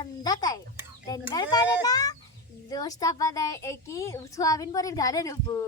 ঠান্ডা খায় টেন্ডার করে না দোষ চাপা দেয় কি সোয়াবিন বড়ির ঘাড়ের উপর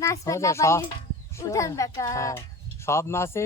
নাচতে না পারি উঠান বেকা সব মাছে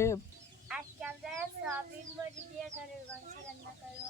আজকে আমরা সোয়াবিন বড়ি দিয়ে গরুর মাংস রান্না করব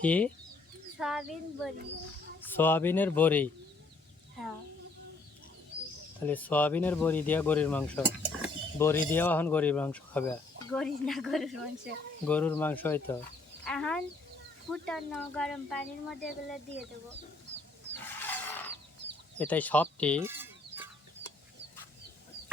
কি সোয়াবিন বড়ি সয়াবিনের বড়ি হ্যাঁ তাহলে সয়াবিনের বড়ি দিয়ে গরুর মাংস বড়ি দিয়েও এখন গরুর মাংস খাবে গরুর না গরুর মাংস গরুর মাংসই তো এখন ফুটানো গরম পানির মধ্যে এগুলো দিয়ে দেবো এটাই সবটি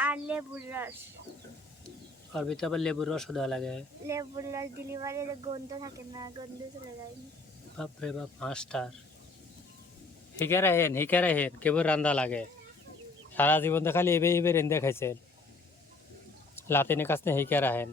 আর লেবুর রস আর ভিতরে আবার লেবুর রসও দেওয়া লাগে লেবুর রস দিলে পরে গন্ধ থাকে না গন্ধ চলে যায় বাপরে বাপ মাস্টার হিকে রাহেন কেবল রান্দা লাগে সারা জীবন তো খালি এবে রেন্দে খাইছেন লাতিনের কাছে হিকে রাহেন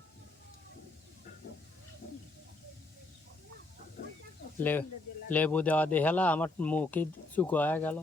লেবু দেওয়া দিয়ে হেলা আমার মুখই চুকো হয়ে গেল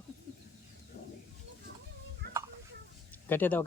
কেটে দাও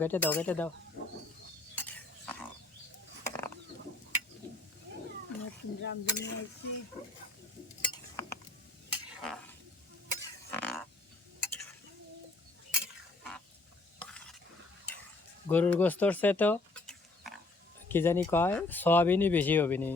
গরুর গোস্তর সে তো কি জানি কয় সয়াবিনই বেশি হবে নি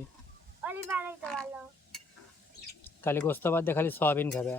খালি গোস্ত বাদ দিয়ে খালি সয়াবিন খাবে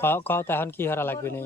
খাও তো এখন কি হারা লাগবে নি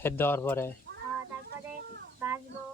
হেদ দেওয়ার পরে তারপরে ভাজবো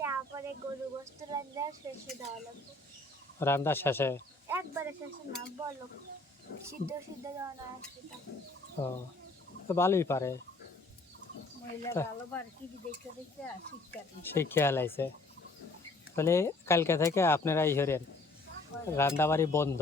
তারপরে গরু গোস্ত রান্না শেষে দেওয়া লাগবে রান্না শেষে একবারে শেষে না বলো সিদ্ধ দেওয়া না ও তো ভালোই পারে সেই খেয়াল আইছে তাহলে কালকে থেকে আপনারা হরেন রান্না বাড়ি বন্ধ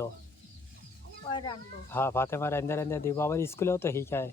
হ্যাঁ ফাতেমা রান্দা দিব আবার স্কুলেও তো শিখায়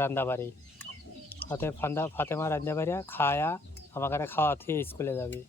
রান্না বাড়ি ফাতেমা রান্দা বাড়ি খায়া আমাকে খাওয়া থেকে স্কুলে যাবি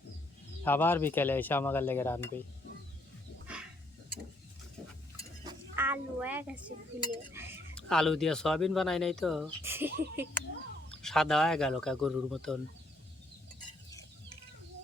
আবার বিকেলে এসে আমাকে লেগে রাঁধবি আলু দিয়ে সয়াবিন বানাই নাই তো সাদা হয়ে গেল কা গরুর মতন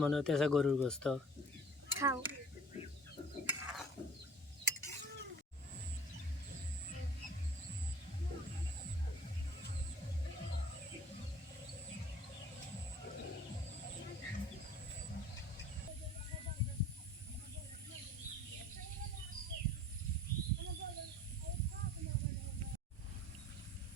মনে হতেছে গরুর গোস্ত খাও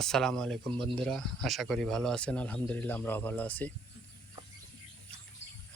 আসসালামু আলাইকুম বন্ধুরা, আশা করি ভালো আছেন। আলহামদুলিল্লাহ আমরাও ভালো আছি।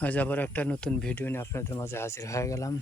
আজ আবার একটা নতুন ভিডিও নিয়ে আপনাদের মাঝে হাজির হয়ে গেলাম।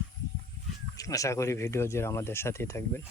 আশা করি ভিডিও যে আমাদের সাথেই থাকবেন।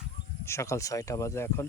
সকাল 6টা বাজে এখন।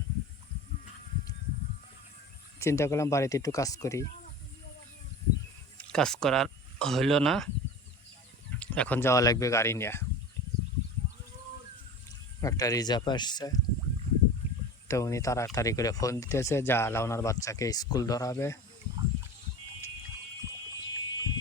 চিন্তা করলাম বাড়িতে একটু কাজ করি, কাজ করার হইল না, এখন যাওয়া লাগবে গাড়ি নিয়ে। একটা রিজার্ভ আসছে, তো উনি তাড়াতাড়ি করে ফোন দিতেছে যা ওনার বাচ্চাকে স্কুল ধরাবে,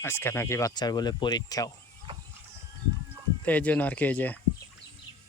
আজকে নাকি বাচ্চার বলে পরীক্ষাও। তো এই জন্য আর কি এই যে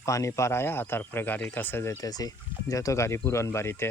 পানি পাড়ায়া তারপরে গাড়ির কাছে যেতেছি, যেহেতু গাড়ি পুরান বাড়িতে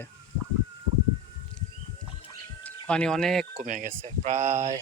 পানি অনেক কমে গেছে, প্রায়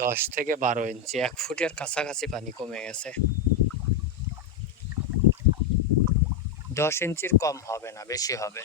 10 থেকে 12 ইঞ্চি, 1 ফুটের কাছাকাছি পানি কমে গেছে। 10 ইঞ্চির কম হবে না, বেশি হবে।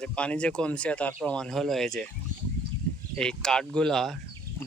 যে পানি যে কমছে তার প্রমাণ হলো এই যে এই কাঠগুলা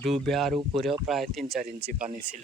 ডুবে, আর উপরেও প্রায় 3-4 ইঞ্চি পানি ছিল।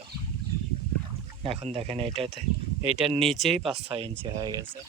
এখন দেখেন এইটার নিচেই 5-6 ইঞ্চি হয়ে গেছে।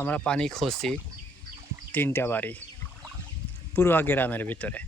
আমরা পানি খসি 3টা বাড়ি পুরো গ্রামের ভিতরে।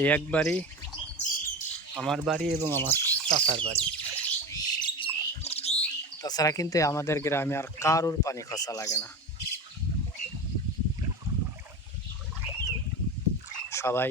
এই এক বাড়ি, আমার বাড়ি এবং আমার চাচার বাড়ি। তাছাড়া কিন্তু আমাদের গ্রামে আর কারোর পানি খসা লাগে না, সবাই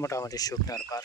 মোটামুটি শুকনার পার,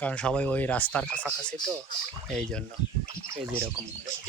কারণ সবাই ওই রাস্তার কাছাকাছি তো, এই জন্য। এই যেরকম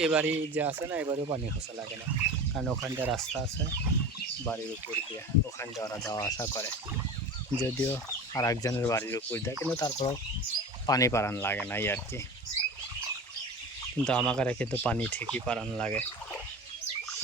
এবারই যে আছে না, এবারেও পানি খসা লাগে না, কারণ ওখানটা রাস্তা আছে বাড়ির উপর দিয়ে, ওখান দিয়ে ওরা যাওয়া আসা করে। যদিও আর একজনের বাড়ির উপর দিয়ে, কিন্তু তারপর পানি পারান লাগে না আর কি। কিন্তু আমাকে কিন্তু পানি ঠিকই পারান লাগে।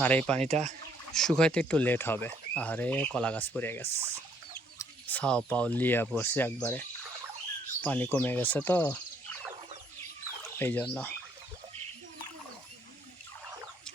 আর এই পানিটা শুকাইতে একটু লেট হবে। আরে কলা গাছ পড়ে গেছে, ছাও পাও লিয়া পড়ছে একবারে, পানি কমে গেছে তো এই জন্য।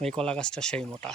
এই কলা গাছটা সেই মোটা।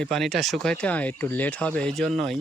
এই পানিটা শুকাইতে একটু লেট হবে এই জন্যই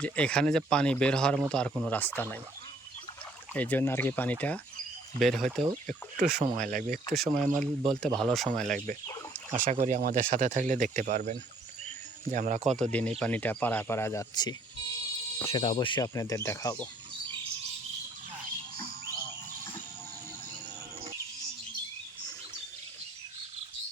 যে এখানে যে পানি বের হওয়ার মতো আর কোনো রাস্তা নাই, এই জন্য আর কি পানিটা বের হইতেও একটু সময় লাগবে। একটু সময় বলতে ভালো সময় লাগবে। আশা করি আমাদের সাথে থাকলে দেখতে পারবেন যে আমরা কতদিন এই পানিটা পাড়া যাচ্ছি, সেটা অবশ্যই আপনাদের দেখাবো।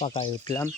পাকায় উঠলাম।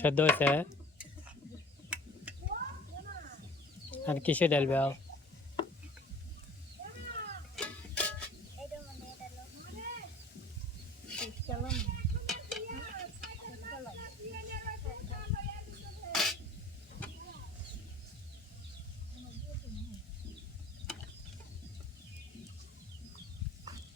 সেদ্ধ হয়েছে আর কিসে ঢালবে?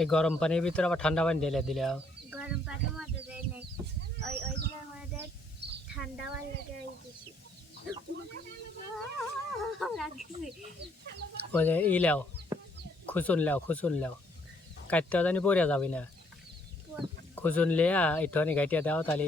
এই গরম পানির ভিতরে আবার ঠান্ডা পানি ঢেলে দিলে, গরম পানির মধ্যে দেয় নাই, ওইগুলোর মধ্যে ঠান্ডা পানি লাগে দিছি। ওই যে ই লেও, খুচুন লেও কাটতে জানি পড়ে যাবি না। খুচুন লিয়া একটুখানি গাইটিয়া দাও, তাহলে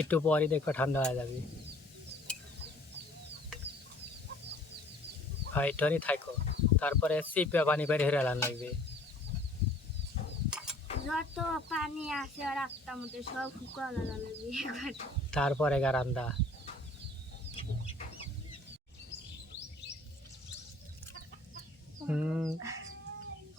একটু পরই দেখবে ঠান্ডা হয়ে যাবে। হ্যাঁ একটুখানি থাকো, তারপরে চিপে পানি বের হেরালান লাগবে। যত পানি আছে রাস্তার মধ্যে সব শুকানো লাগবে, তারপরে গারান্দা।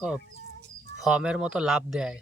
ও ফর্মের মতো লাভ দেয়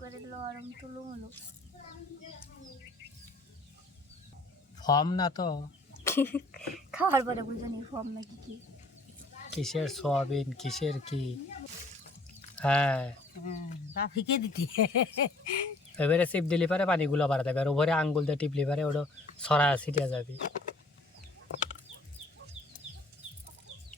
করে লরম তুলুমুলু। ফর্ম না তো, খাওয়ার পরে বুঝনি ফর্ম নাকি কি, কিসের সোয়াবিন কিসের কি। হ্যাঁ ফিকে দিতে এবারে চিপ দিলি পারে পানিগুলো বাড়া যাবে, আর ওভারে আঙ্গুল দিয়ে টিপলি পারে ওটা ছড়া ছিটিয়া যাবে।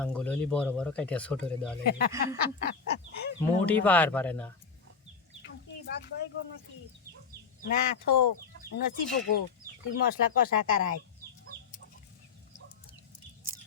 আঙ্গুল হলি বড় বড় কাইটা ছোট করে দেওয়া লাগে, মুটি পারে না। না থোক নসি পোকো তুই মশলা কষা কারাই।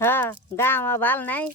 হ্যাঁ গা আমার ভাল নাই,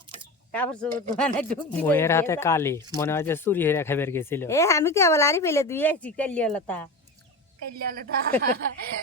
কাপড় চোপড় দোকানে ঢুকছি। বইয়ের হাতে কালি, মনে হয় যে চুরি হয়ে খাবার গেছিল। এ আমি কেবল আরি পেলে দুই আসছি কালিয়ালতা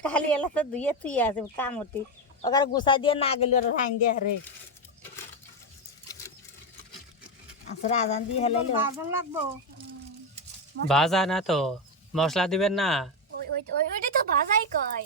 কালিয়ালতা দুইয়ে তুই আছে কামতি ওখানে গুছা দিয়ে না গেলি ওরা রাইন দিয়ে রে আসলে আজান দিয়ে হেলে লাগবো। ভাজা না তো, মশলা দিবেন না, ওইটা তো ভাজাই কয়।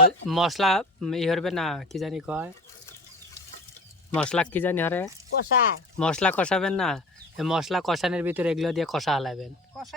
ওই মশলা ই হরবে না, কি জানি কয় মশলা কি জানি হরে, কষায় মশলা কষাবেন না, এই মশলা কষানোর ভিতরে এগুলো দিয়ে কষা হালাবেন।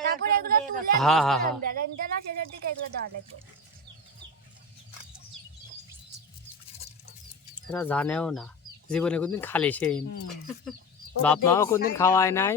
তারপরে এগুলো তুলে হ্যাঁ হ্যাঁ হ্যাঁ বেরেন্ডালা শেষের দিকে এগুলো দেওয়া লাগবে। এরা জানেও না, জীবনে কোনদিন খালি সেই বাপ মাও কোনদিন খাওয়ায় নাই,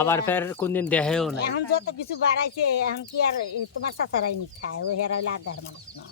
আবার ফের কোনদিন দেহেও নাই। এখন যত কিছু বাড়াইছে এখন কি আর তোমার চাচারাই নি খায়, ওই হেরাইলে আগার মানুষ না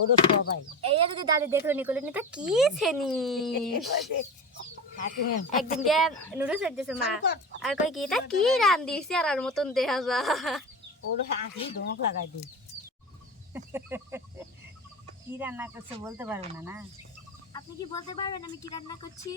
ওরও সবাই। এই যদি দাদি দেখলো নিকলে নিতা কি ছেনি একদিন গে নুডলস দিছে মা, আর কই কি এটা কি রান দিছে আর ওর মতন দেখা যা, ওর আসলি ধমক লাগাই দিই। কি রান্না করছে বলতে পারবে না না? আপনি কি বলতে পারবেন আমি কি রান্না করছি?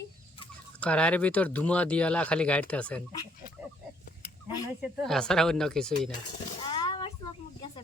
কারার ভিতর ধুমা দিয়ালা খালি গাইতে আছেন, এছাড়া অন্য কিছুই না। আমার সব মুখ গেছে।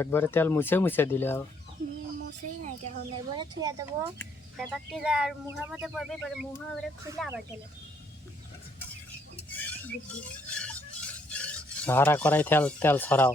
একবারে তেল মুছে দিলে মুছেই নাই কেন, এবারে থুয়া দেবো ব্যাপারটি আর মুখের মধ্যে পড়বে, পরে মুখ এবারে খুলে আবার তেলে ভাড়া করাই তেল ছড়াও।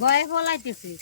ভয়ে পলাইতেছে।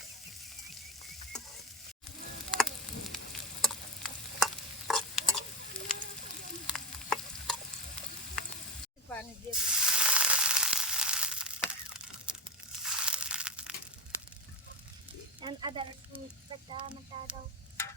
আদা রসুন বাটা মাটা দাও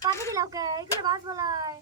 পানি দিলাও কে এগুলো বাস বলাই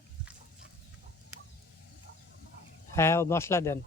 হ্যাঁ ও মশলা দেন।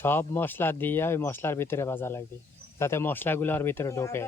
সব মশলা দিয়ে ওই মশলার ভিতরে ভাজা লাগবে যাতে মশলাগুলো ওর ভিতরে ঢোকে।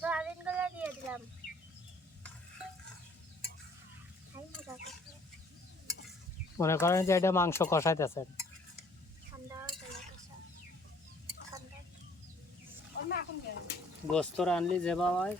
সয়াবিন গুলো দিয়ে দিলাম খাই মজা করতে মনে করেন যে এটা মাংস কষাইতেছেন। ঠান্ডা চলে কষা ঠান্ডা গোস্ত রানলি যে বাবাই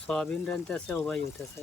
সয়াবিন রানতেছে ওবাই উঠেছে।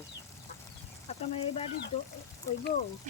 আপনার এই বাড়ি কইব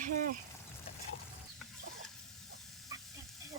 হ্যাঁ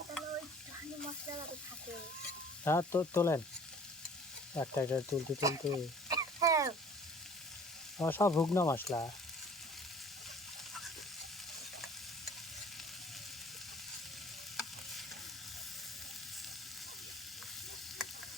তাহলে ওই ধনে মশলা লাগে থাকে হ্যাঁ তো তোলেন একটা একটা তুলতে তুলতে। হ্যাঁ সব ভুগনা মশলা।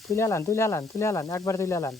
তুলে আলান একবার তুলে আলান।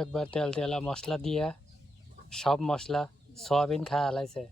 একবার তেল তেলা মশলা দিয়ে সব মশলা সয়াবিন খায় আলাইছে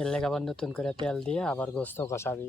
এর লেগে আবার নতুন করে তেল দিয়ে আবার গোস্ত কষাবি।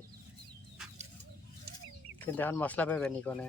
কিন্তু এখন মশলা পেবে নি কোনে।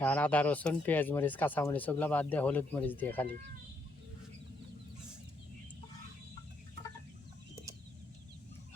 এখন আদা রসুন পেঁয়াজ মরিচ কাঁচামরিচ ওগুলো বাদ দিয়ে হলুদ মরিচ দিয়ে খালি।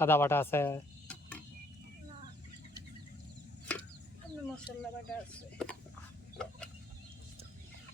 আদা বাটা আছে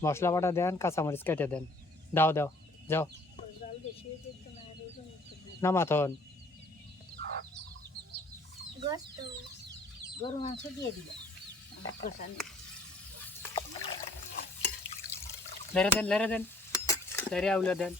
মশলা বাটা দেন কাঁচামরিচ কেটে দেন দাও দাও যাও নামাথন। গোস্ত গরু মাংস দিয়ে দিল লেরে দেন লেরে আউলা দেন।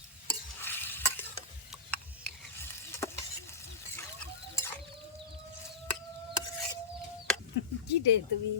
কি দে তুমি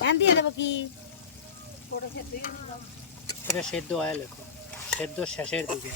ধান দিয়ে দেবো কি এটা সেদ্ধ হয় লেখো সেদ্ধ শেষের দিকে।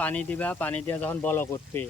পানি দিবা পানি দিয়ে যখন বলক উঠবে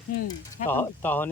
তখন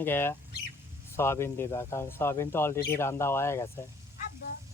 সয়াবিন দিবা কারণ সয়াবিন তো অলরেডি রান্না হয়ে গেছে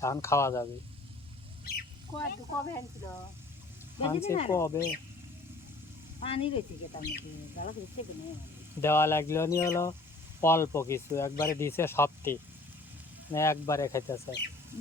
এখন খাওয়া যাবে। আনছে কবে পানি রয়েছে তার মধ্যে দেওয়া লাগলো নি হলো অল্প কিছু একবারে দিছে সবটি একবারে খাইতেছে।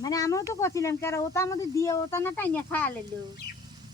মানে আমিও তো করছিলাম কারণ ওটার মধ্যে দিয়ে ওটা না টাইনে খাওয়া লাগলো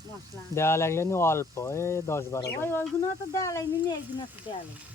মশলা দেওয়া লাগলো নি অল্প এই 10-12 ওইগুলো তো দেওয়া লাগবে না একদিন তো দেওয়া লাগবে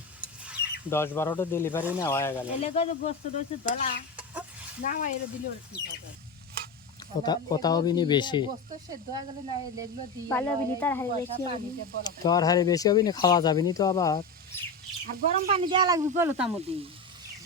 10-12টা ডেলিভারি না হয়ে গেল। এলাকায় তো গোস্ত রয়েছে ধলা না আমার এটা দিলে ঠিক হবে ওটাও বিনি বেশি ভালো বিলি তার হাড়ি বেশি তো আর হারে বেশি হবে না খাওয়া যাবে নি তো আবার। আর গরম পানি দেওয়া লাগবে বলো তার মধ্যে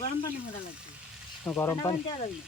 গরম পানি দেওয়া লাগবে গরম পানি দেওয়া লাগবে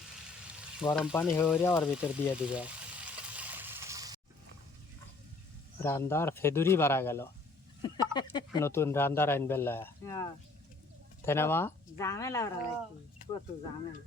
গরম পানি হয়ে ওর ভিতর দিয়ে দিবে। রান্দার ফেদুরি বাড়া গেল নতুন রান্দার আইন বেলা তাই না মা ঝামেলা কত ঝামেলা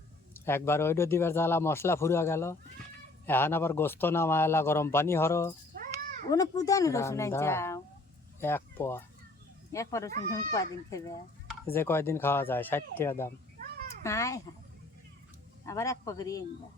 একবার ওইটা দিবার জ্বালা মশলা ফুরা গেল এখন আবার গোস্ত নামায়লা গরম পানি হরো ওনে কুদানি রসুন আনছাও এক পোয়া একবার রসুন তুমি কয়দিন খেবে যে কয়দিন খাওয়া যায় 60 টাকা দাম। হায় হায় আবার এক পকড়ি আনবা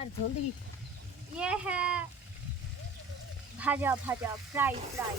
আর ঝোল দেখি ये है भाजा भाजा फ्राई फ्राई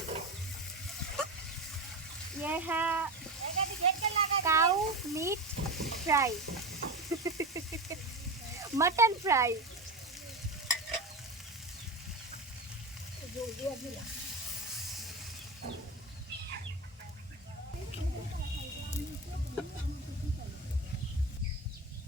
ये है cow meat fry mutton fry.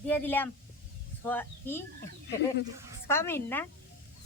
দিয়ে দিলাম কি চাউমিন না,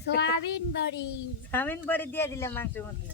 সোয়াবিন বড়ি। চাউমিন বড়ি দিয়ে দিলাম মাংসের মধ্যে।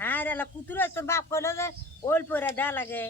হ্যাঁ রে কুতুরে তোর বাপ কইলো যে ওল পরে দেওয়া লাগে,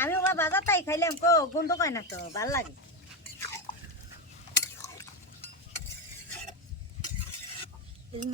আমি ওবার বাজার তাই খাইলাম কো গন্ধ কয় না তো ভাল লাগে।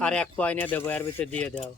আর এক পয়না দেবো এর ভিতরে দিয়ে দাও।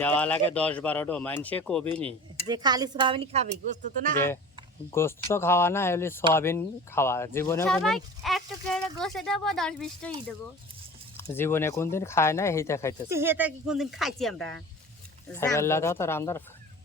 দেওয়া লাগে 10-12টো, মানুষে কবি নি যে খালি সোয়াবিন খাবি, গোস্ত তো না। যে গোস্ত তো খাওয়া না, এগুলি সয়াবিন খাওয়া। জীবনে সবাই এক টুকরো করে গোসে দেবো, 10-20টাই দেবো। জীবনে কোনদিন খায় না, সেইটা খাইতেছে। হেটা কি কোনদিন খাইছি আমরা? আল্লাহ তো রান্দার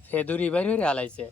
ফেদুরি বাইর হয়ে আলাইছে।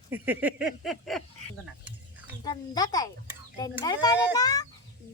গন্ধা তাই টেন্ডার করে না,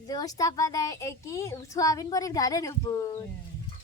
দোষ চাপা দেয় কি সোয়াবিন বড়ির ঘাড়ের উপর।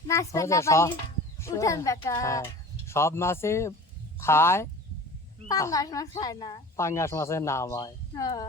নাচবে না পারলে উঠান বেকা। হ্যাঁ, সব মাছে খায়, পাঙ্গাস মাছ খায় না। পাঙ্গাস মাছের নাম হয়। হ্যাঁ।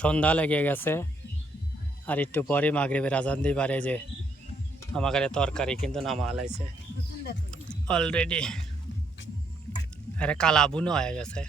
সন্ধ্যা লেগে গেছে, আর একটু পরে মাগরিবের আজান দিবারে যে আমাদের তরকারি কিন্তু নামা আলাইছে অলরেডি। আরে কালাবুনো হয়ে গেছে।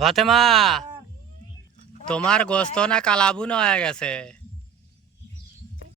ফাতেমা, তোমার গোস্ত না কালাবুনো হয়ে গেছে?